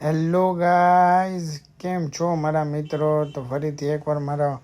Hello guys, કેમ છો મારા મિત્રો? તો ફરીથી એકવાર મારા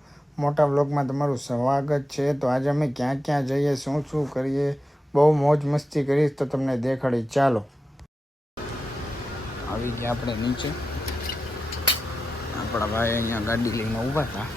મોટા વ્લોગમાં તમારું સ્વાગત છે. તો આજે અમે ક્યાં ક્યાં જઈએ, શું શું કરીએ, બહુ મોજ મસ્તી કરીશ તો તમને દેખાડી. ચાલો, આવી ગયા આપણે નીચે. આપણા ભાઈ અહીંયા ગાડી લઈને ઊભા હતા.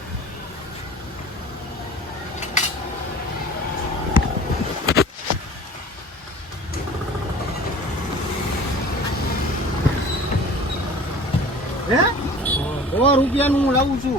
₹100 હું લાવું છું.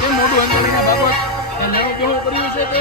કેમ મોટું અંતરીના બાબત લેવો કેવું કર્યું છે તે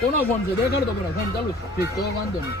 કોનો ફોન છે? દેખાડતો પેલા ફોન ચાલુ છે. ઠીક, તો વાંધો નહીં.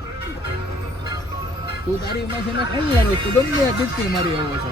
તું તારી માથે ના ખાઈ લાવે, તું ગમે ડિસ્કી મારી આવો છો.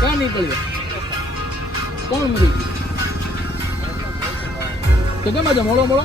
ક્યાં નીકળ્યો? કોણ મરી ગયું? તો કેમ છે મોડો મોડો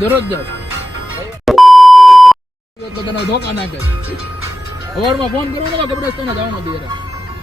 દરરોજ જાવ તો તને ધોકા નાખે. સવારમાં ફોન કરો ને કબ્રસ્તાને જવાનો દે.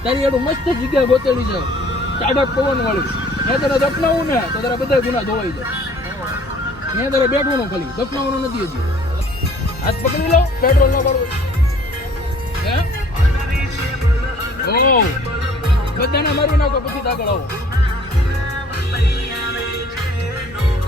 તારી એડું મસ્ત જગ્યા ગોતેલી છે, ટાઢક પવન વાળી. મેં તને દફનાવું ને તો તારા બધા ગુના ધોવાઈ જાય. મેં તારે બેઠવાનું ખાલી, દફનાવાનું નથી હજી. હાથ પકડી લો, પેટ્રોલ ન ભરવું. હે ઓ બધાને મારી નાખો પછી આગળ આવો.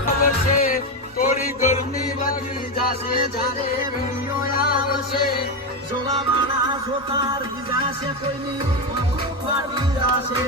ખબર છે થોડી ગરમી લાગી જાશે જ્યારે વિડિયો આવશે. જોવા માણા જોતાર જાશે કોઈની ફાટી જાશે.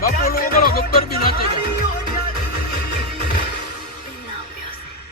બાપુ લોકો બોલો ગબ્બર બી નાચે.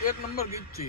એક નંબર ગીત છે.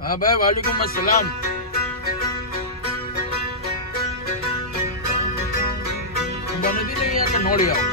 હા ભાઈ, વાલેકુમ અસલામ. બનતી નહીં આ તો નોડી આવો.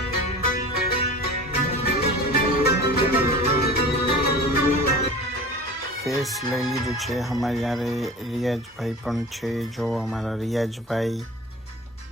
ફેસ લઈ લીધું છે. અમારે યારે રિયાજભાઈ પણ છે. જો અમારા રિયાજભાઈ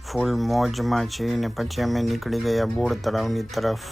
ફૂલ મોજમાં છે. ને પછી અમે નીકળી ગયા બોર તળાવની તરફ.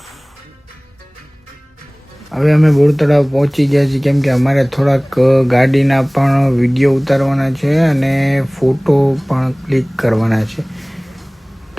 હવે અમે બોર તળાવ પહોંચી ગયા છીએ, કેમ કે અમારે થોડાક ગાડીના પણ વિડીયો ઉતારવાના છે અને ફોટો પણ ક્લિક કરવાના છે.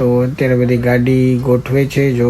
તો અત્યારે બધી ગાડી ગોઠવે છે. જો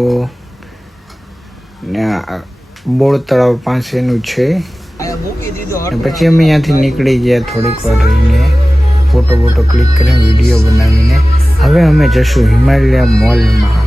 બોર તળાવ પાસેનું છે. પછી અમે અહીંયાથી નીકળી ગયા, થોડીક વાર રહીને ફોટો બોટો ક્લિક કરીને વિડીયો બનાવીને હવે અમે જશું હિમાલય મોલમાં.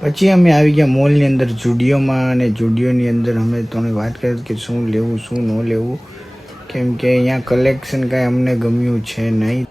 પછી અમે આવી ગયા મોલની અંદર, જુડિયોમાં. અને જુડિયોની અંદર અમે તમને વાત કરી કે શું લેવું શું ન લેવું, કેમ કે અહીંયા કલેક્શન કાંઈ અમને ગમ્યું છે નહીં.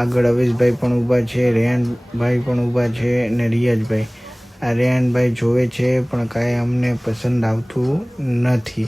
આગળ અવેશભાઈ પણ ઊભા છે, રેહાનભાઈ પણ ઊભા છે અને રિયાજભાઈ. આ રેહાનભાઈ જોવે છે પણ કાંઈ અમને પસંદ આવતું નથી.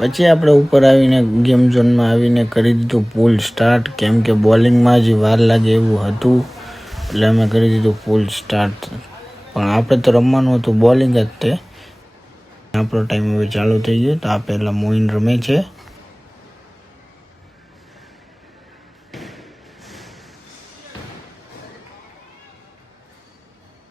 પછી આપણે ઉપર આવીને ગેમ ઝોનમાં આવીને કરી દીધું પુલ સ્ટાર્ટ, કેમ કે બોલિંગમાં જ વાર લાગે એવું હતું એટલે અમે કરી દીધું પુલ સ્ટાર્ટ. પણ આપણે તો રમવાનું હતું બોલિંગ જ તે. આપણો ટાઈમ હવે ચાલુ થઈ ગયો. તો આ પહેલાં મોઇન રમે છે.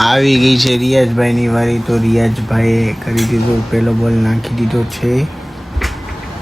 આવી ગઈ છે રિયાજભાઈની વારી. તો રિયાજભાઈએ કરી દીધું, પહેલો બોલ નાખી દીધો છે.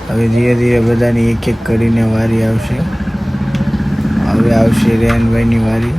હવે ધીરે ધીરે બધાની એક એક કરીને વારી આવશે. હવે આવશે રેહાનભાઈની વારી.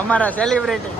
અમારા સેલિબ્રિટી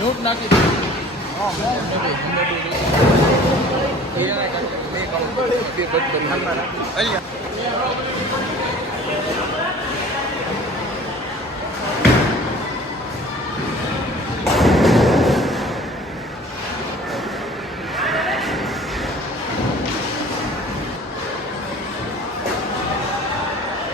નોટ નાખી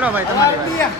હાલો ભાઈ તમારી વાત.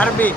આરબી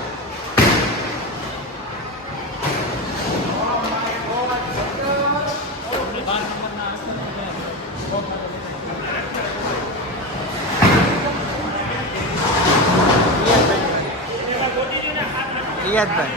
રિયાદભાઈ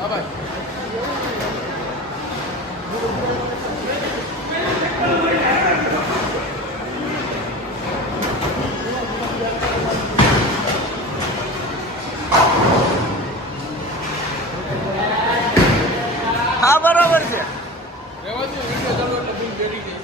હા ભાઈ હા બરોબર છે. રહેવા દો વિડીયો ચાલો એટલે બિલ બેરી જાય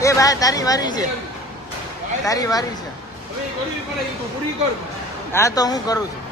છે એ ભાઈ તારી વારી છે, તારી વારી છે. હવે એ કરવી પડે એ તો પૂરી કર હા તો હું કરું છું.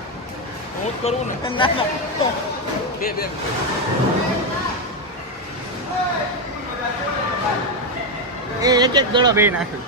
હું જ કરું ને ના ના બે એ એક એક દડો બે નાખ્યું.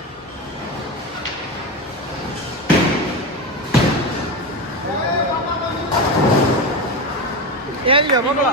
એ લ્યો પકડો.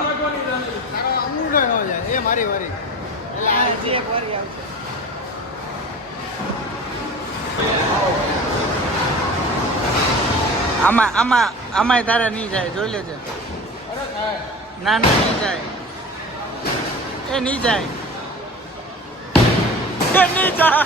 તારો અંગૂઠો ન જાય એ મારી વારી. એટલે આ હજી એક વારી આવશે. આમાં તારે નહીં જાય, જોઈ લેજે. અરે થાય ના ના નહીં જાય, એ નહીં જાય, એ નહીં જાય,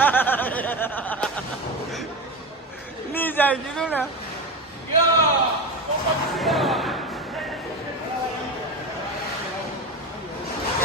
નહીં જાય કીધું ને.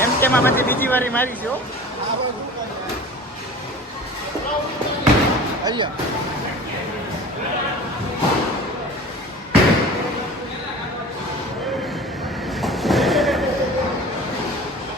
એમ તેમાં પછી બીજી વારી મારી છે.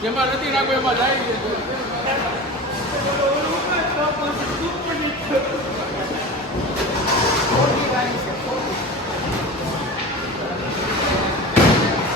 જેમાં નથી નાખો એમાં જાય છે.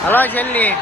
હલો છેલ્લી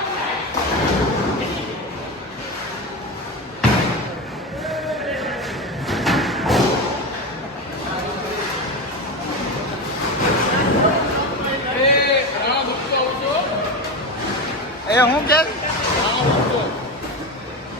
એ હું કે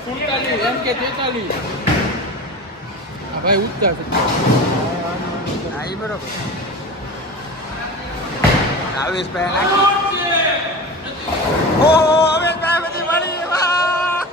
47 એમ કે 43 ભાઈ ઉઠતા છે. હા એ બરોબર. આવેશભાઈ નાખી. ઓહો આવેશભાઈ બધી મળી. વાહ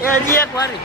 એ હજી એક વારી,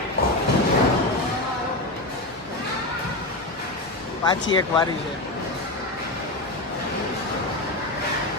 પાછી એક વારી છે.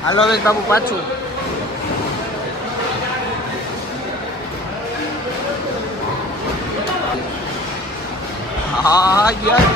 હાલો હવે બાબુ પાછું. હા યસ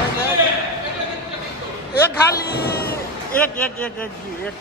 એ ખાલી એક એક એક એક જીવ એક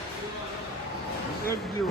એક જીવ.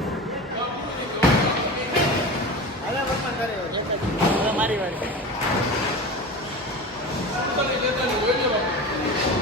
હવે મારી વારી.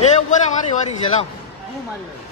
એ ઉપર મારી વારી છે. લાવ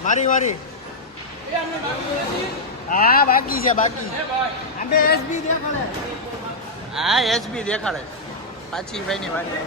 મારી વારી. હા બાકી છે બાકી. આંબે એસબી દેખાડે. હા એસબી દેખાડે. પાછી ભાઈની વારી.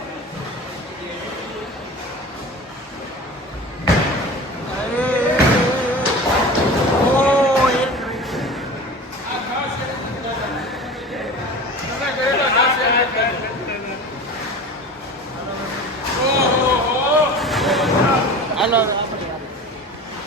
હાલો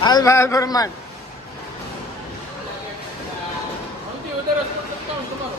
હાલ ભાઈ ફરમાન. સૌથી વધારે સ્કોર 57 તમારો.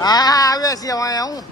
હા આવે છે અહીંયા હું.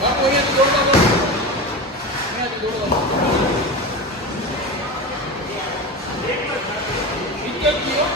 બાપુ અહીંયાથી દોડવા દો. અહીંયાથી દોડવા દો. વિકેટ ગયો.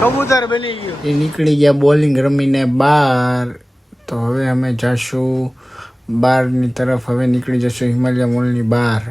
કબૂતર બની ગયું. એ નીકળી ગયા બોલિંગ રમીને બહાર. તો હવે અમે જશું બહારની તરફ. હવે નીકળી જશું હિમાલય મોલની બહાર.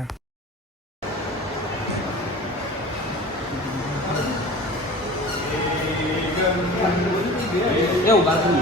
એવું બાકી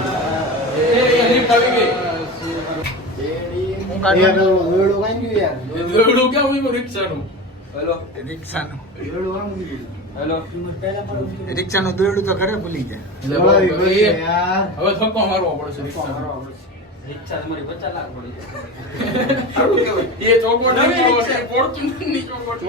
એ લિફ્ટ આવી ગઈ દોરડું ક્યાં હોય રિક્ષાનું રિક્ષાનું હેલો રિક્ષાનું દોરડું તો ઘરે ભૂલી જાય. હવે થપ્પો મારવો પડશે રિક્ષાનો. એ ચોકવટ નહીં મારો, એ ફોર્ચ્યુનરની ચોકવટ.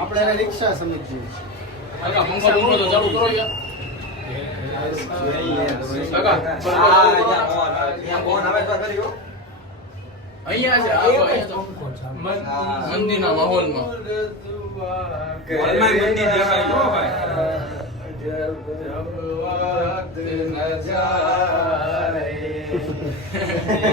આપણે એને રિક્ષા સમજીએ કાકા પંખો બંખો તો ચાલુ કરો યાર. કાકા અહીંયા છે અહીંયા તો મંદિરના માહોલમાં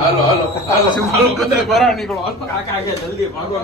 હાલો હાલો હાલો હાલો બધા બહાર નીકળો હાલો. કાકા કે જલ્દી ભાગો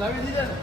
લાવી દીધા ને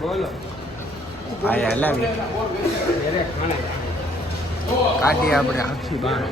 બોલો હા હલાવી કાઢી આપણે આખી બહાર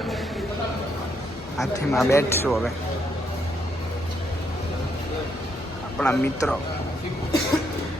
હાથીમાં બેઠશું હવે આપણા મિત્રો.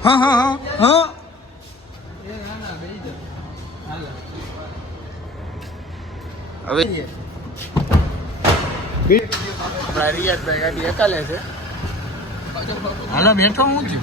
હા હા હા હા હવે આપણા રિયાદભાઈ ગાડી એકાલે છે. હાલો બેઠો હું છું.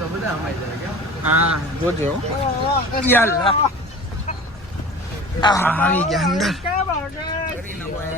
તો બધા અમાઈ જાય કેમ હા જોજો યાલ્લા આવી ગયા અંદર.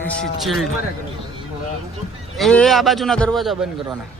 એસી ચિલ્ડ. એ આ બાજુના દરવાજા બંધ કરવાના.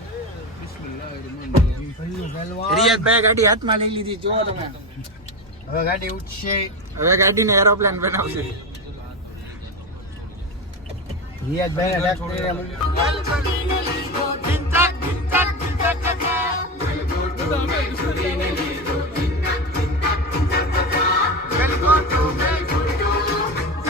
રિયાદભાઈ ગાડી હાથમાં લઈ લીધી. જો તમે હવે ગાડી ઉઠશે હવે ગાડીને એરોપ્લેન બનાવશે. રિયાજભાઈ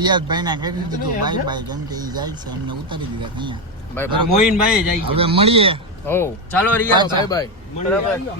રિયાદભાઈ ના કરી દીધું બાય બાય કેમ કે ઈ જાય છે એમને ઉતારી દીધા અહીંયા. બાય મોહિનભાઈ જાય હવે મળીએ. ઓ ચાલો રિયા બાય બાય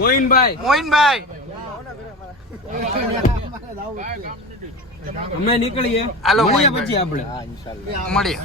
મોહિનભાઈ મોહિનભાઈ અમે નીકળીએ હાલો મળીએ મોહિનભાઈ. પછી આપણે મળીએ.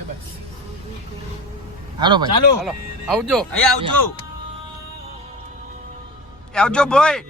હાલો ભાઈ ચાલો હાલો આવજો અહીંયા આવજો આવજો ભાઈ.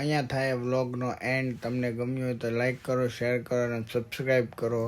અહીંયા થાય વ્લોગનો એન્ડ. તમને ગમ્યું હોય તો લાઈક કરો, શેર કરો અને સબસ્ક્રાઈબ કરો.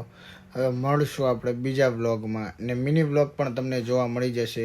હવે મળશું આપણે બીજા વ્લોગમાં ને મિની વ્લોગ પણ તમને જોવા મળી જશે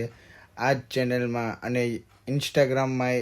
આ જ ચેનલમાં અને ઇન્સ્ટાગ્રામમાં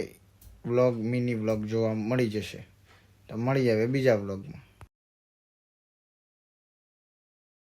વ્લોગ મિની વ્લોગ જોવા મળી જશે. તો મળી આવે બીજા વ્લોગમાં.